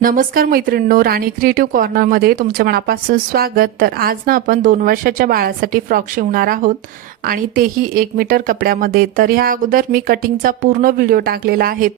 नमस्कार मैत्रिणींनो, राणी क्रिएटिव्ह कॉर्नरमध्ये तुमच्या मनापासून स्वागत। तर आज ना आपण 2 वर्षाच्या बाळासाठी फ्रॉक शिवणार आहोत आणि तेही 1 मीटर कपड्यामध्ये। तर ह्या अगोदर मी कटिंगचा पूर्ण व्हिडिओ टाकलेला आहे,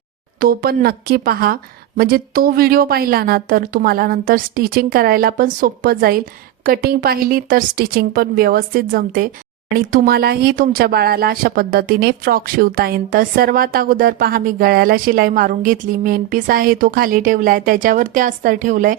तो पण नक्की पहा। म्हणजे तो व्हिडिओ पाहिला ना तर तुम्हाला नंतर स्टिचिंग करायला पण सोपं जाईल। कटिंग पाहिली तर स्टिचिंग पण व्यवस्थित जमते आणि तुम्हालाही तुमच्या बाळाला अशा पद्धतीने फ्रॉक शिवता येईल। तर सर्वात अगोदर पहा, मी गळ्याला शिलाई मारून घेतली। मेन पीस आहे तो खाली ठेवलाय, त्याच्यावरती अस्तर ठेवलंय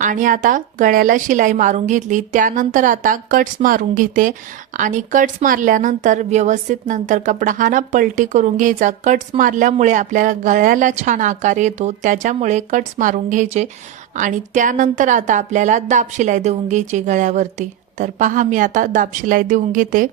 आणि आता गळ्याला शिलाई मारून घेतली। त्यानंतर आता कट्स मारून घेते आणि कट्स मारल्यानंतर व्यवस्थित नंतर कपडा हा ना पलटी करून घ्यायचा। कट्स मारल्यामुळे आपल्याला गळ्याला छान आकार येतो, त्याच्यामुळे कट्स मारून घ्यायचे आणि त्यानंतर आता आपल्याला दाब शिलाई देऊन घ्यायची गळ्यावरती। तर पहा, मी आता दाब शिलाई देऊन घेते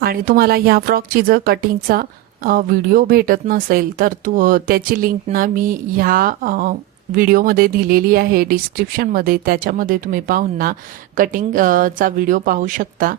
आणि तुम्हाला ह्या फ्रॉकची जर कटिंगचा व्हिडिओ भेटत नसेल तर त्याची लिंक ना मी ह्या व्हिडिओमध्ये दिलेली आहे डिस्क्रिप्शनमध्ये, त्याच्यामध्ये तुम्ही पाहून ना कटिंगचा व्हिडिओ पाहू शकता।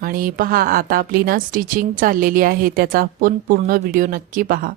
आणि पहा, आता आपली ना स्टिचिंग चाललेली आहे, त्याचा पण पूर्ण व्हिडिओ नक्की पहा।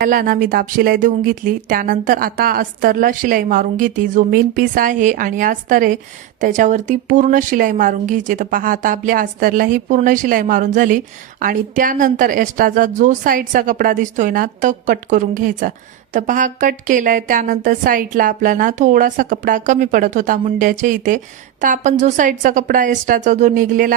त्याला ना मी दाब शिलाई देऊन घेतली। त्यानंतर आता अस्तरला शिलाई मारून घेतली। जो मेन पीस आहे आणि अस्तर आहे त्याच्यावरती पूर्ण शिलाई मारून घ्यायची। तर पहा, आता आपल्या अस्तरला ही पूर्ण शिलाई मारून झाली आणि त्यानंतर एक्स्ट्राचा जो साईडचा कपडा दिसतोय ना तो कट करून घ्यायचा। तर पहा, कट केलाय। त्यानंतर साईडला आपल्याला थोडासा कपडा कमी पडत होता मुंड्याच्या इथे, तर आपण जो साईडचा कपडा एक्स्ट्राचा जो निघलेला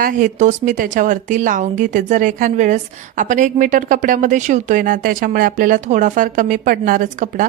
आहे तोच मी त्याच्यावरती लावून घेते। जर एखाद वेळेस आपण 1 मीटर कपड्यामध्ये शिवतोय ना, त्याच्यामुळे आपल्याला थोडाफार कमी पडणारच कपडा,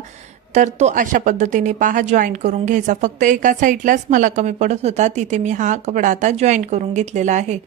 तर तो अशा पद्धतीने पहा जॉईंट करून घ्यायचा। फक्त एका साईडलाच मला कमी पडत होता, तिथे मी हा कपडा आता जॉईंट करून घेतलेला आहे।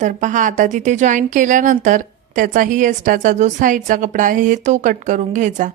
तर पहा, आता तिथे जॉईंट केल्यानंतर त्याचाही एक्स्ट्राचा जो साईडचा कपडा आहे तो कट करून घ्यायचा।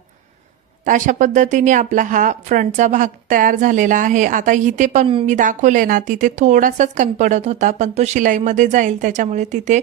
तर अशा पद्धतीने आपला हा फ्रंटचा भाग तयार झालेला आहे। आता इथे पण मी दाखवलंय ना, तिथे थोडासाच कमी पडत होता, पण तो शिलाईमध्ये जाईल त्याच्यामुळे तिथे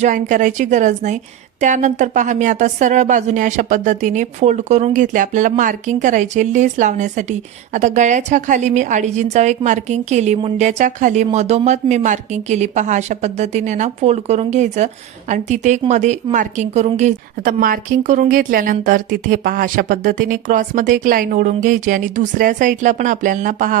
जॉईन करायची गरज नाही। त्यानंतर पहा, मी आता सरळ बाजूने अशा पद्धतीने फोल्ड करून घेतले। आपल्याला मार्किंग करायची लेस लावण्यासाठी। आता गळ्याच्या खाली मी 2.5 इंच एक मार्किंग केली, मुंड्याच्या खाली मधोमध मी मार्किंग केली। पहा, अशा पद्धतीने ना फोल्ड करून घ्यायचं आणि तिथे एक मध्ये मार्किंग करून घ्यायची। आता मार्किंग करून घेतल्यानंतर तिथे पहा अशा पद्धतीने क्रॉसमध्ये एक लाईन ओढून घ्यायची आणि दुसऱ्या साईडला पण आपल्याला पहा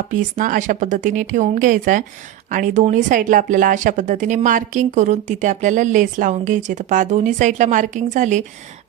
पीस ना अशा पद्धतीने ठेवून घ्यायचा आहे आणि दोन्ही साईडला आपल्याला अशा पद्धतीने मार्किंग करून तिथे आपल्याला लेस लावून घ्यायची। तर पहा, दोन्ही साईडला मार्किंग झाली।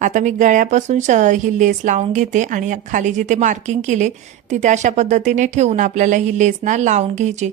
आता मी गळ्यापासून ही लेस लावून घेते आणि खाली जिथे मार्किंग केले तिथे अशा पद्धतीने ठेवून आपल्याला ही लेस ना लावून घ्यायची।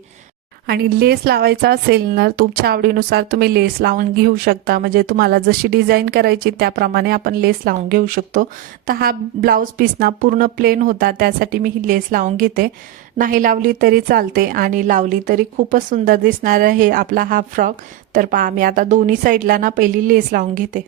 आणि लेस लावायचा असेल ना, तुमच्या आवडीनुसार तुम्ही लेस लावून घेऊ शकता। म्हणजे तुम्हाला जशी डिझाईन करायची त्याप्रमाणे आपण लेस लावून घेऊ शकतो। तर हा ब्लाउज पीस ना पूर्ण प्लेन होता, त्यासाठी मी ही लेस लावून घेते। नाही लावली तरी चालते आणि लावली तरी खूपच सुंदर दिसणार आहे आपला हा फ्रॉक। तर पहा, मी आता दोन्ही साईडला ना पहिली लेस लावून घेते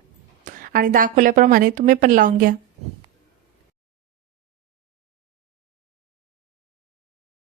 आणि दाखवल्याप्रमाणे तुम्ही पण लावून घ्या।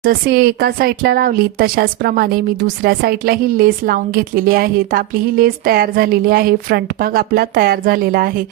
जसे एका साईडला लावली तशाच प्रमाणे मी दुसऱ्या साईडला ही लेस लावून घेतलेली आहे। तर आपली ही लेस तयार झालेली आहे, फ्रंट भाग आपला तयार झालेला आहे।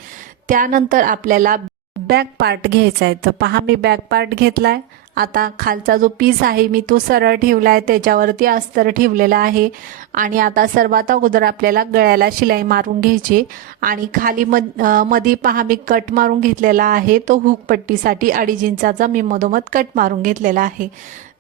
त्यानंतर आपल्याला बॅक पार्ट घ्यायचा आहे। तर पहा, मी बॅक पार्ट घेतलाय। आता खालचा जो पीस आहे मी तो सरळ ठेवलाय, त्याच्यावरती अस्तर ठेवलेला आहे आणि आता सर्वात अगोदर आपल्याला गळ्याला शिलाई मारून घ्यायची आणि खाली मध्ये पहा मी कट मारून घेतलेला आहे, तो हुक पट्टीसाठी 2.5 इंचाचा मी मधोमध कट मारून घेतलेला आहे।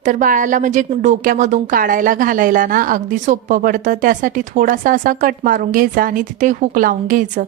तर बाळाला म्हणजे डोक्यामधून काढायला घालायला ना अगदी सोपं पडतं, त्यासाठी थोडासा असा कट मारून घ्यायचा आणि तिथे हुक लावून घ्यायचं।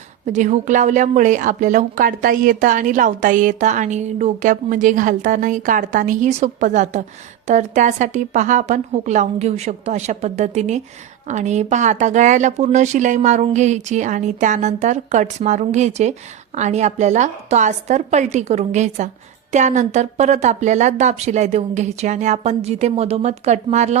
म्हणजे हुक लावल्यामुळे आपल्याला हुक काढता येतं आणि लावता येतं आणि डोक्यात म्हणजे घालतानाही काढतानाही सोपं जातं। तर त्यासाठी पहा आपण हुक लावून घेऊ शकतो अशा पद्धतीने। आणि पहा, आता गळ्याला पूर्ण शिलाई मारून घ्यायची आणि त्यानंतर कट्स मारून घ्यायचे आणि आपल्याला तो अस्तर पलटी करून घ्यायचा। त्यानंतर परत आपल्याला दाब शिलाई देऊन घ्यायची आणि आपण जिथे मधोमध कट मारला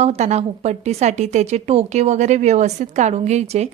होता ना हुकपट्टीसाठी, त्याचे टोके वगैरे व्यवस्थित काढून घ्यायचे।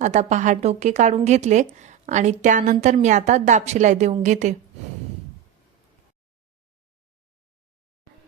आता पहा, टोके काढून घेतले आणि त्यानंतर मी आता दाब शिलाई देऊन घेते।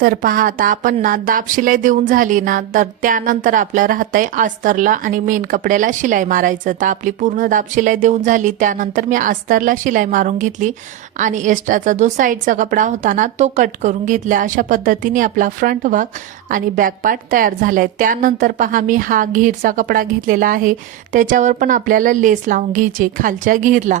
तर पहा आता आपण ना दाब शिलाई देऊन झाली ना, तर त्यानंतर आपलं राहतंय अस्तरला आणि मेन कपड्याला शिलाई मारायचं. तर आपली पूर्ण दाब शिलाई देऊन झाली, त्यानंतर मी अस्तरला शिलाई मारून घेतली आणि एक्स्ट्राचा जो साईडचा कपडा होता ना तो कट करून घेतला. अशा पद्धतीने आपला फ्रंट भाग आणि बॅक पार्ट तयार झालाय. त्यानंतर पहा मी हा घेरचा कपडा घेतलेला आहे, त्याच्यावर पण आपल्याला लेस लावून घ्यायची खालच्या घेरला.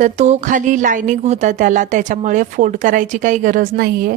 तर तो खाली लायनिंग होता त्याच्यामुळे फोल्ड करायची काही गरज नाहीये.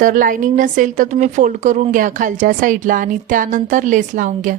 तर लाइनिंग नसेल तर तुम्ही फोल्ड करून घ्या खालच्या साईडला आणि त्यानंतर लेस लावून घ्या.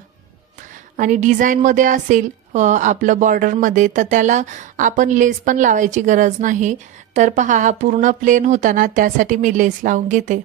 आणि डिझाईनमध्ये असेल आपलं बॉर्डरमध्ये तर त्याला आपण लेस पण लावायची गरज नाही. तर पहा हा पूर्ण प्लेन होता ना, त्यासाठी मी लेस लावून घेते.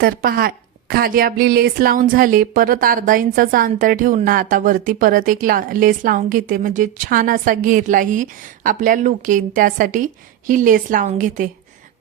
तर पहा खाली आपली लेस लावून झाली, परत अर्धा इंचाचा अंतर ठेवून ना आता वरती परत एक लेस लावून घेते, म्हणजे छान असा घेरलाही आपल्या लुक येईल, त्यासाठी ही लेस लावून घेते.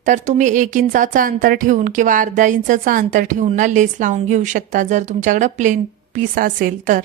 तर तुम्ही 1 इंचाचा अंतर ठेवून किंवा अर्धा इंचाचा अंतर ठेवून ना लेस लावून घेऊ शकता, जर तुमच्याकडे प्लेन पीस असेल तर.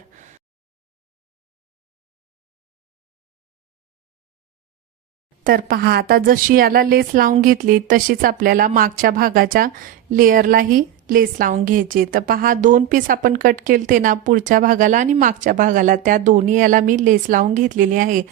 तर पहा आता जशी याला लेस लावून घेतली तशीच आपल्याला मागच्या भागाच्या लेअरलाही लेस लावून घ्यायची. तर पहा 2 पीस आपण कट केलते ना, पुढच्या भागाला आणि मागच्या भागाला, त्या दोन्ही याला मी लेस लावून घेतलेली आहे.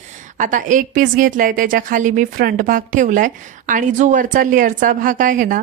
आता 1 पीस घेतलाय, त्याच्या खाली मी फ्रंट भाग ठेवलाय आणि जो वरचा लेअरचा भाग आहे ना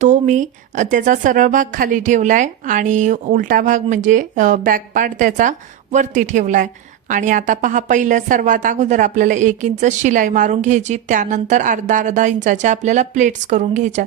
तो मी त्याचा सरळ भाग खाली ठेवलाय आणि उलटा भाग म्हणजे बॅक पार्ट त्याचा वरती ठेवलाय. आणि आता पहा पहिल्या सर्वात अगोदर आपल्याला 1 इंच शिलाई मारून घ्यायची, त्यानंतर अर्धा इंचाच्या आपल्याला प्लेट्स करून घ्यायच्या.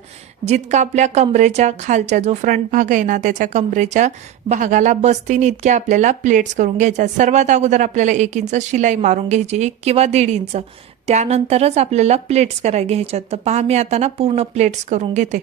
जितका आपल्या कमरेच्या खालच्या जो फ्रंट भाग आहे ना त्याच्या कमरेच्या भागाला बसतील इतक्या आपल्याला प्लेट्स करून घ्यायच्या. सर्वात अगोदर आपल्याला 1 इंच शिलाई मारून घ्यायची, 1 किंवा 1.5 इंच, त्यानंतरच आपल्याला प्लेट्स करायला घ्यायच्या. तर पहा मी आता ना पूर्ण प्लेट्स करून घेते.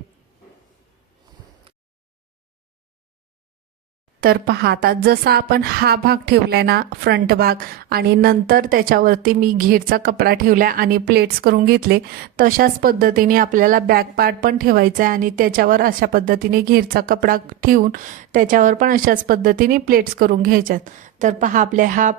तर पहा आता जसा आपण हा भाग ठेवलाय ना फ्रंट भाग आणि नंतर त्याच्यावरती मी घेरचा कपडा ठेवलाय आणि प्लेट्स करून घेतले, तशाच पद्धतीने आपल्याला बॅक पार्ट पण ठेवायचा आहे आणि त्याच्यावर अशा पद्धतीने घेरचा कपडा ठेवून त्याच्यावर पण अशाच पद्धतीने प्लेट्स करून घ्यायच्यात. तर पहा आपल्या हा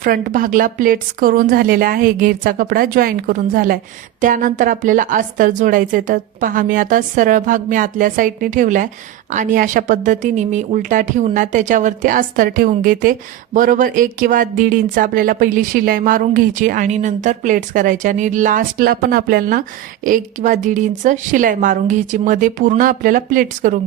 फ्रंट भागला प्लेट्स करून झालेला आहे, घेरचा कपडा जॉईन करून झालाय. त्यानंतर आपल्याला अस्तर जोडायचे. तर पहा मी आता सरळ भाग मी आतल्या साईडने ठेवलाय आणि अशा पद्धतीने मी उलटा ठेवून ना त्याच्यावरती अस्तर ठेवून घेते. बरोबर 1 किंवा 1.5 इंच आपल्याला पहिली शिलाई मारून घ्यायची आणि नंतर प्लेट्स करायचे आणि लास्टला पण आपल्याला 1 किंवा 1.5 इंच शिलाई मारून घ्यायची, मध्ये पूर्ण आपल्याला प्लेट्स करून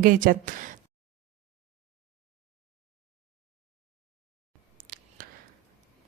घ्यायच्यात.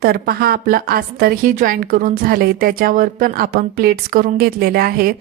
तर पहा आपलं अस्तर ही जॉईन करून झाले, त्याच्यावर पण आपण प्लेट्स करून घेतलेले आहेत.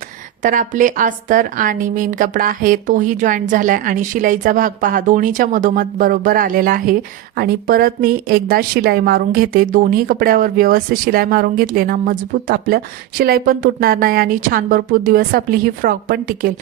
तर आपले अस्तर आणि मेन कपडा आहे तोही जॉईंट झालाय आणि शिलाईचा भाग पहा दोन्हीच्या मधोमध बरोबर आलेला आहे. आणि परत मी एकदा शिलाई मारून घेते. दोन्ही कपड्यावर व्यवस्थित शिलाई मारून घेतले ना, मजबूत आपलं शिलाई पण तुटणार नाही आणि छान भरपूर दिवस आपली ही फ्रॉक पण टिकेल.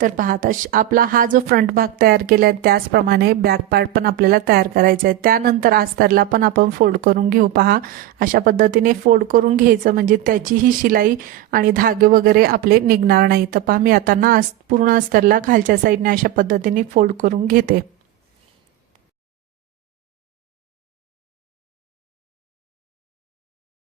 तर पहा आता आपला हा जो फ्रंट भाग तयार केलाय त्याचप्रमाणे बॅक पार्ट पण आपल्याला तयार करायचा आहे. त्यानंतर अस्तरला पण आपण फोल्ड करून घेऊ. पहा अशा पद्धतीने फोल्ड करून घ्यायचं, म्हणजे त्याची ही शिलाई आणि धागे वगैरे आपले निघणार नाही. तर पहा मी आता ना पूर्ण अस्तरला खालच्या साईडने अशा पद्धतीने फोल्ड करून घेते.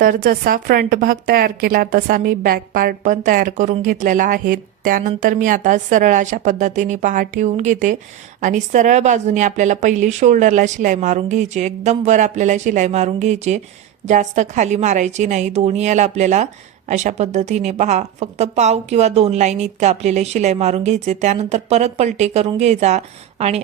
तर जसा फ्रंट भाग तयार केला तसा मी बॅक पार्ट पण तयार करून घेतलेला आहे. त्यानंतर मी आता सरळ अशा पद्धतीने पहा ठेवून घेते आणि सरळ बाजूने आपल्याला पहिली शोल्डरला शिलाई मारून घ्यायची. एकदम वर आपल्याला शिलाई मारून घ्यायची, जास्त खाली मारायची नाही. दोन्ही याला आपल्याला अशा पद्धतीने पहा फक्त पाव किंवा 2 लाईन इतका आपल्याला शिलाई मारून घ्यायचे. त्यानंतर परत पलटे करून घ्यायचा आणि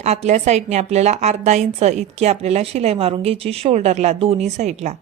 आतल्या साईडने आपल्याला अर्धा इंच इतकी आपल्याला शिलाई मारून घ्यायची शोल्डरला दोन्ही साईडला.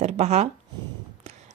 तर पहा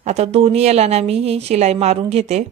आता दोन्ही याला ना मी ही शिलाई मारून घेते,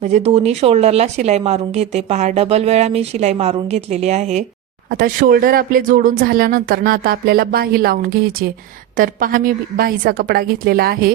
म्हणजे दोन्ही शोल्डरला शिलाई मारून घेते. पहा डबल वेळा मी शिलाई मारून घेतलेली आहे. आता शोल्डर आपले जोडून झाल्यानंतर ना आता आपल्याला बाही लावून घ्यायची. तर पहा मी बाहीचा कपडा घेतलेला आहे.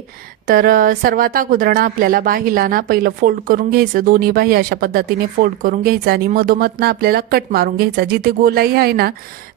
तर सर्वात अगोदर ना आपल्याला बाहीला ना पहिलं फोल्ड करून घ्यायचं, दोन्ही बाही अशा पद्धतीने फोल्ड करून घ्यायचं आणि मधोमध ना आपल्याला कट मारून घ्यायचा. जिथे गोलाई आहे ना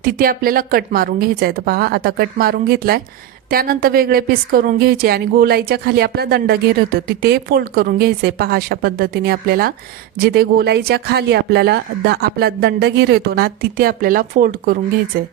तिथे आपल्याला कट मारून घ्यायचा आहे. तर पहा आता कट मारून घेतलाय. त्यानंतर वेगळे पीस करून घ्यायचे आणि गोलाईच्या खाली आपला दंड घेर होतो तिथे फोल्ड करून घ्यायचे. पहा अशा पद्धतीने आपल्याला जिथे गोलाईच्या खाली आपल्याला आपला दंड घेर येतो ना तिथे आपल्याला फोल्ड करून घ्यायचे.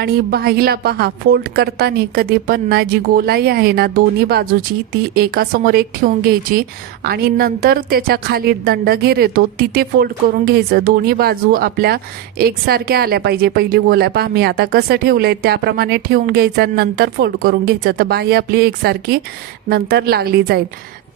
आणि बाहीला पहा फोल्ड करताना कधी पण ना जी गोलाई आहे ना दोन्ही बाजूची ती एकासमोर एक ठेवून घ्यायची आणि नंतर त्याच्या खाली दंडघेर येतो तिथे फोल्ड करून घ्यायचं। दोन्ही बाजू आपल्या एकसारख्या आल्या पाहिजे। पहिली गोलाई पहा मी आता कसं ठेवलंय त्याप्रमाणे ठेवून घ्यायचं, नंतर फोल्ड करून घ्यायचं, तर बाही आपली एकसारखी नंतर लागली जाईल।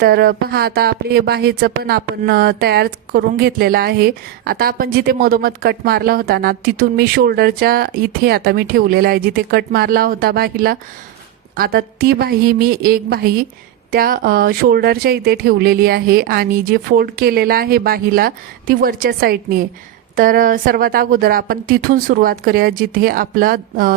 तर पहा आता आपले बाहीचं पण आपण तयार करून घेतलेलं आहे। आता आपण जिथे मधोमध कट मारला होता ना तिथून मी शोल्डरच्या इथे आता मी ठेवलेला आहे जिथे कट मारला होता बाहीला। आता ती बाही मी एक बाही त्या शोल्डरच्या इथे ठेवलेली आहे आणि जे फोल्ड केलेलं आहे बाहीला ती वरच्या साईडने आहे। तर सर्वात अगोदर आपण तिथून सुरुवात करूया जिथे आपला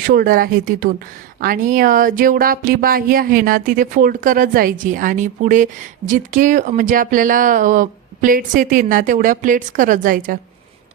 शोल्डर आहे तिथून, आणि जेवढा आपली बाही आहे ना तिथे फोल्ड करत जायची आणि पुढे जितके म्हणजे आपल्याला प्लेट्स येतील ना तेवढ्या प्लेट्स करत जायच्या।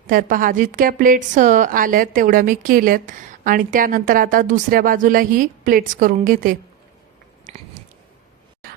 तर पहा जितक्या प्लेट्स आल्यात तेवढ्या मी केल्यात आणि त्यानंतर आता दुसऱ्या बाजूलाही प्लेट्स करून घेते।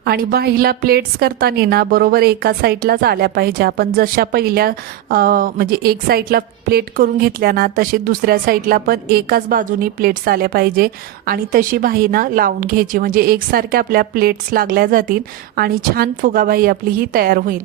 आणि बाहीला प्लेट्स करताना ना बरोबर एका साईडलाच आल्या पाहिजे। आपण जशा पहिल्या म्हणजे एक साईडला प्लेट करून घेतल्या ना तशी दुसऱ्या साईडला पण एकाच बाजूनी प्लेट्स आल्या पाहिजे आणि तशी बाही ना लावून घ्यायची, म्हणजे एकसारख्या आपल्या प्लेट्स लागल्या जातील आणि छान फुगाबाही आपली ही तयार होईल।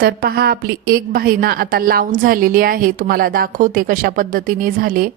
तर पहा आपली एक बाही ना आता लावून झालेली आहे, तुम्हाला दाखवते कशा पद्धतीने झाले।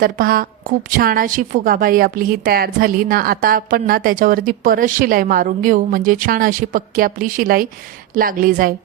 तर पहा खूप छान अशी फुगाबाई आपली ही तयार झाली ना। आता आपण ना त्याच्यावरती परत शिलाई मारून घेऊ, म्हणजे छान अशी पक्की आपली शिलाई लागली जाईल।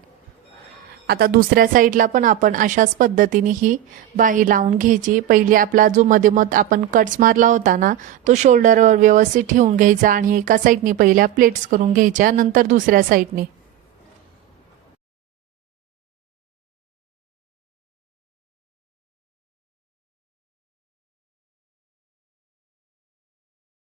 आता दुसऱ्या साईडला पण आपण अशाच पद्धतीने ही बाही लावून घ्यायची। पहिली आपला जो मध्ये आपण कट्स मारला होता ना तो शोल्डरवर व्यवस्थित ठेवून घ्यायचा आणि एका साईडने पहिल्या प्लेट्स करून घ्यायच्या, नंतर दुसऱ्या साईडने।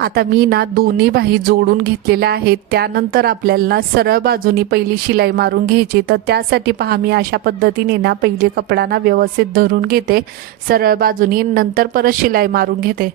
आता मी ना दोन्ही बाही जोडून घेतलेल्या आहेत। त्यानंतर आपल्याला सरळ बाजूनी पहिली शिलाई मारून घ्यायची। तर त्यासाठी पहा मी अशा पद्धतीने ना पहिले कपडाना व्यवस्थित धरून घेते सरळ बाजूनी, नंतर परत शिलाई मारून घेते।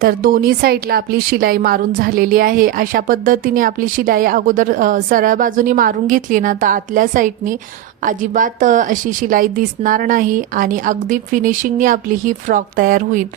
तर दोन्ही साईडला आपली शिलाई मारून झालेली आहे। अशा पद्धतीने आपली शिलाई अगोदर सरळ बाजूनी मारून घेतली ना तर आतल्या साईडनी अजिबात अशी शिलाई दिसणार नाही आणि अगदी फिनिशिंगनी आपली ही फ्रॉक तयार होईल।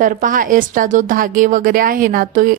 तर पहा एक्स्ट्रा जो धागे वगैरे आहे ना तो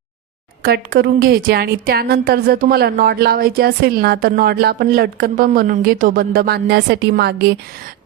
कट करून घ्यायचे आणि त्यानंतर जर तुम्हाला नॉट लावायची असेल ना तर नॉटला आपण लटकन पण बनवून घेतो बंद बांधण्यासाठी मागे।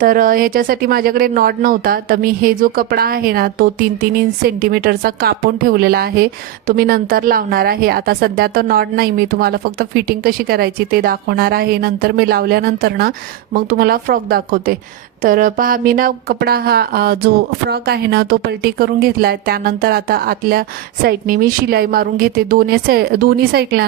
तर ह्याच्यासाठी माझ्याकडे नॉट नव्हता तर मी हे जो कपडा आहे ना तो 3-3 सेंटीमीटरचा कापून ठेवलेला आहे, तो मी नंतर लावणार आहे। आता सध्या तर नॉट नाही, मी तुम्हाला फक्त फिटिंग कशी करायची ते दाखवणार आहे। नंतर मी लावल्यानंतर ना मग तुम्हाला फ्रॉक दाखवते। तर पहा मी ना कपडा हा जो फ्रॉक आहे ना तो पलटी करून घेतलाय। त्यानंतर आता आतल्या साईडने मी शिलाई मारून घेते। दोन्ही साईडला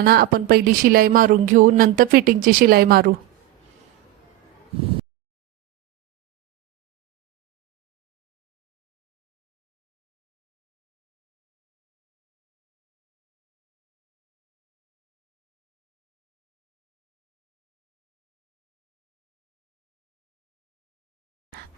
ना आपण पहिली शिलाई मारून घेऊ, नंतर फिटिंगची शिलाई मारू।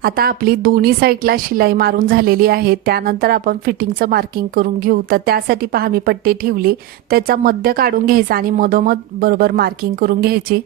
आता आपली दोन्ही साईडला शिलाई मारून झालेली आहे। त्यानंतर आपण फिटिंगचं मार्किंग करून घेऊ। तर त्यासाठी पहा मी पट्टी ठेवली, त्याचा मध्य काढून घ्यायचा आणि मधोमध बरोबर मार्किंग करून घ्यायची।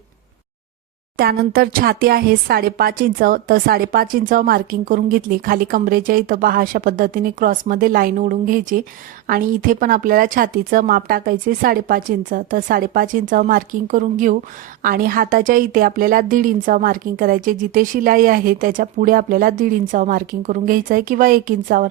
त्यानंतर छाती आहे 5.5 इंच, तर 5.5 इंच मार्किंग करून घेतली. खाली कमरेच्या इथं पहा अशा पद्धतीने क्रॉसमध्ये लाईन ओढून घ्यायची आणि इथे पण आपल्याला छातीचं माप टाकायचे 5.5 इंच, तर 5.5 इंच मार्किंग करून घेऊ. आणि हाताच्या इथे आपल्याला 1.5 इंच मार्किंग करायचे. जिथे शिलाई आहे त्याच्या पुढे आपल्याला 1.5 इंच मार्किंग करून घ्यायचं आहे किंवा 1 इंचावर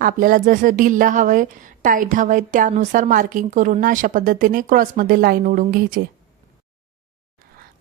आपल्याला जसं ढिल्लं हवंय टाईट हवंय त्यानुसार मार्किंग करून अशा पद्धतीने क्रॉसमध्ये लाईन ओढून घ्यायचे.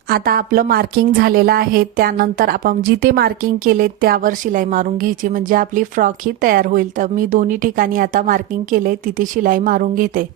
आता आपलं मार्किंग झालेलं आहे. त्यानंतर आपण जिथे मार्किंग केले त्यावर शिलाई मारून घ्यायची, म्हणजे आपली फ्रॉक ही तयार होईल. तर मी दोन्ही ठिकाणी आता मार्किंग केले तिथे शिलाई मारून घेते.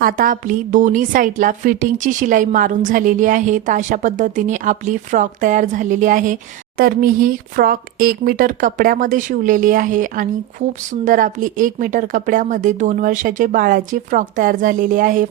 आता आपली दोन्ही साईडला फिटिंगची शिलाई मारून झालेली आहे. तर अशा पद्धतीने आपली फ्रॉक तयार झालेली आहे. तर मी ही फ्रॉक 1 मीटर कपड्यामध्ये शिवलेली आहे आणि खूप सुंदर आपली 1 मीटर कपड्यामध्ये 2 वर्षाचे बाळाची फ्रॉक तयार झालेली आहे.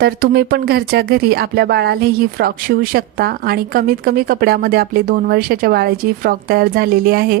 तर तुम्ही पण घरच्या घरी आपल्या बाळाला ही फ्रॉक शिवू शकता आणि कमीत कमी कपड्यामध्ये आपले 2 वर्षाच्या बाळाची फ्रॉक तयार झालेली आहे.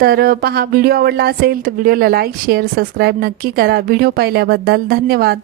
तर पहा, व्हिडिओ आवडला असेल तर व्हिडिओला लाईक शेअर सबस्क्राईब नक्की करा. व्हिडिओ पाहिल्याबद्दल धन्यवाद.